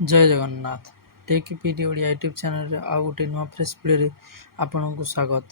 जय Jagannath tech PD Odia YouTube channel आउ गोटे नुआ फ्रेश भिडियो आपको स्वागत।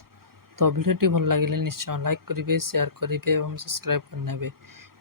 तो भिडियोटी भल लगे निश्चय लाइक करेंगे, शेयर करेंगे और सब्सक्राइब करने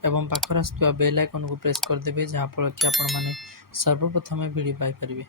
एवं पाखर आसुवा बेल आइकन को प्रेस करदे जहाँफल कि आपने सर्वप्रथम भिडियो पाइपर।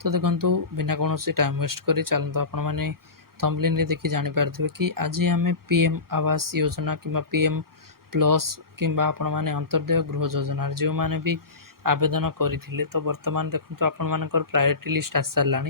तो देखो बिना कौन टाइम वेस्ट कर चलते आपने थंबनेल देखि जानीपारे कि आज आम पीएम आवास योजना कि पीएम प्लस कि अंत्योदय गृह योजना जो मैंने भी आवेदन करते तो बर्तमान देखो आपण मानकर प्रायोरिटी लिस्ट आसी सारा।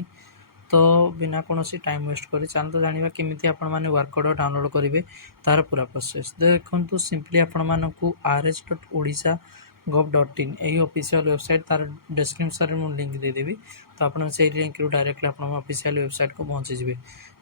तो बिना कौन टाइम वेस्ट कर चलते जाना केमी आपण मैंने वर्क ऑर्डर डाउनलोड करेंगे तार पूरा प्रोसेस देखो। सिंपली आपण मानक rs.odisha.gov.in यही ऑफिशियल वेबसाइट तार डिस्क्रिप्शन में लिंक देदेवी। तो आप से लिंक रू डायरेक्टली आप ऑफिशियल वेबसाइट को पहुँची जाए।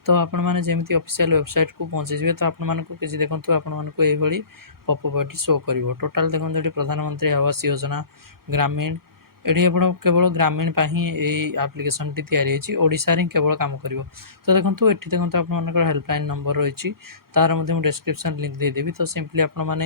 तो आपण मैंने जमी ऑफिशियल वेबसाइट को पहुँची जाए तो आपण किसी देखो आपको ये पॉपअप शो कर टोटाल देखो ये प्रधानमंत्री आवास योजना ग्रामीण ये आप केवल ग्रामीण ही आप्लिकेसन टी तैयारी ओडिशा रे केवल काम कर। तो देखो ये देखो आप हेल्पलाइन नंबर रही तार डिस्क्रिप्शन लिंक देदेवी। तो सिंपली आप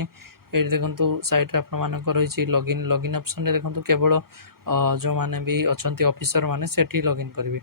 ये देखो साइट रही लॉगिन ऑप्शन देखो केवल जो मैंने भी अच्छा ऑफिसर मैंने से लॉगिन करेंगे।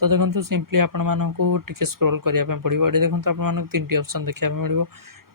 तो देखो सिंपली आपको स्क्रॉल करने पड़ो। ये देखो आप तीन ऑप्शन देखा मिले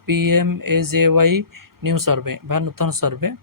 PMAJY न्यू सर्वे बा नूतन सर्वे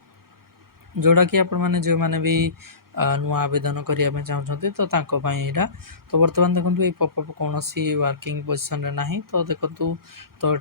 जोड़ा कि आपण मैंने जो मैंने भी नुआ आवेदन करने चाहते तो यहाँ। तो बर्तमान देखो ये पॉपअप कौन सी वर्किंग पोजिशन ना। तो देखो तो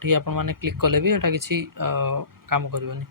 ये आपने क्लिक कले भी यहाँ किसी काम करनी।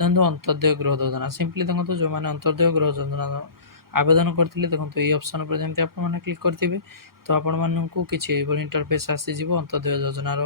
देखो अंत्योदय गृह योजना सिंपली देखो जो मैंने अंत्योदय गृह योजना आवेदन करते देखो ये ऑप्शन पर जमी आपने क्लिक करेंगे तो आपको किसी इंटरफेस आसीज अंत्योदय योजनार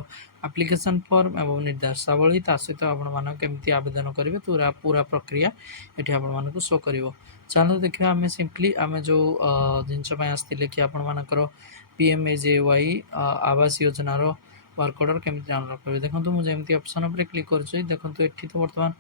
एप्लिकेशन फॉर्म एवं निर्देशावली ता सहित आपमती आवेदन करेंगे पूरा पूरा प्रक्रिया ये आपको शो कर। चलो देखा आम सिंपली आम जो जिनपाई आसते कि आपर PMAJY आवास योजनार वर्क ऑर्डर केमी डाउनलोड करेंगे। देखो मुझे ऑप्शन पर क्लिक कर देखो ये तो बर्तमान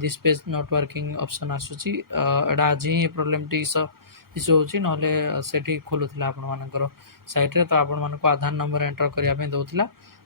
this page not working option आसूची एटा आज ही प्रोब्लेम टी इश्यू होची नले सेठी खोलुथिला आपण मानकर साइट रे। तो आपण मानको आधार नंबर एंटर करिया पे दोथिला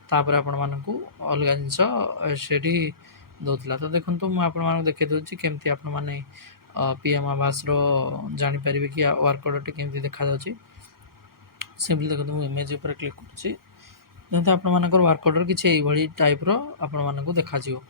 तापर आपण मानको अलगा जिंस सेठी दोथिला। तो देखंतु मु आपण मानको देखे दोची केमती आपण माने पीएम आवास रो जानि परिबे कि वर्क ऑर्डर टी केमती देखा जाउची। सिंपली देखंतु मु इमेज ऊपर क्लिक करछि जेंते आपण मानकर वर्क ऑर्डर किछि एई भली टाइप रो आपण मानको देखा जिवो।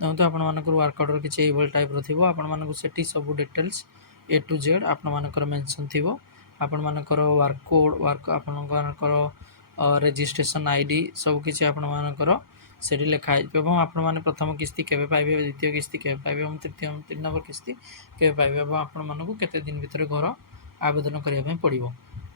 देखो आपण मानकर वर्क ऑर्डर किछि एई भली टाइप रो थिबो आपण मानको सेठी सब डिटेल्स A to Z आपण मानकर मेंशन थिबो। आपण मानकर वर्क कोड वर्क आपण मानकर रजिस्ट्रेशन आईडी सब किछि आपण मानकर सेठी लिखा एवं आपण माने प्रथम किस्ती केबे पाइबे द्वितीय किस्ती केबे पाइबे एवं तृतीय 3 नंबर किस्ती केबे पाइबे एवं आपण मानको केते दिन भीतर घर आवेदन करिया पे पड़िबो।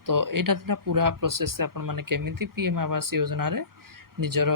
तो यहाँ था पूरा प्रोसेस आपण माने केमिति पीएम आवास योजना रे निजर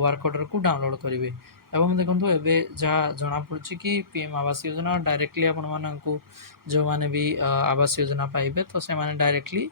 वर्क ऑर्डर को डाउनलोड करेंगे। एवं देखो एबे जहाँ जना पड़ी कि पीएम आवास योजना डायरेक्टली आपण मानकु जो माने भी आवास योजना पाइबे तो से माने डायरेक्टली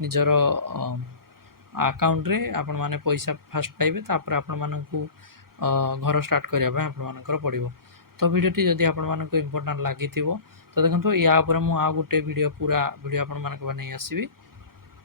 निजर अकाउंट रे आपण माने पैसा फास्ट पाइबे तापर आपण मानकु घर स्टार्ट करिया पे आपण मानकर पड़िबो। तो वीडियोटी जदि आपण मानकु इंपोर्टेंट लागि थिबो तो देखो या ऊपर मु आ गुटे वीडियो पूरा वीडियो आपण मानक बनै आसीबी।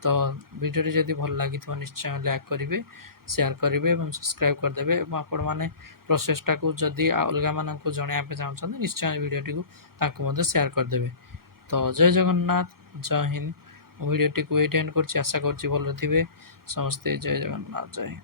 तो वीडियो जदि भल लगी निश्चय लाइक करेंगे, शेयर करेंगे और सब्सक्राइब करदे और आपण मैंने प्रोसेसटा को जदि अलग मानक जनवाई चाहते निश्चय वीडियोटी को शेयर करदे। तो जय जगन्नाथ जय हिंद। वीडियोटी को ये एंड कर आशा कर भल थे समस्ते। जय जगन्नाथ जय हिंद।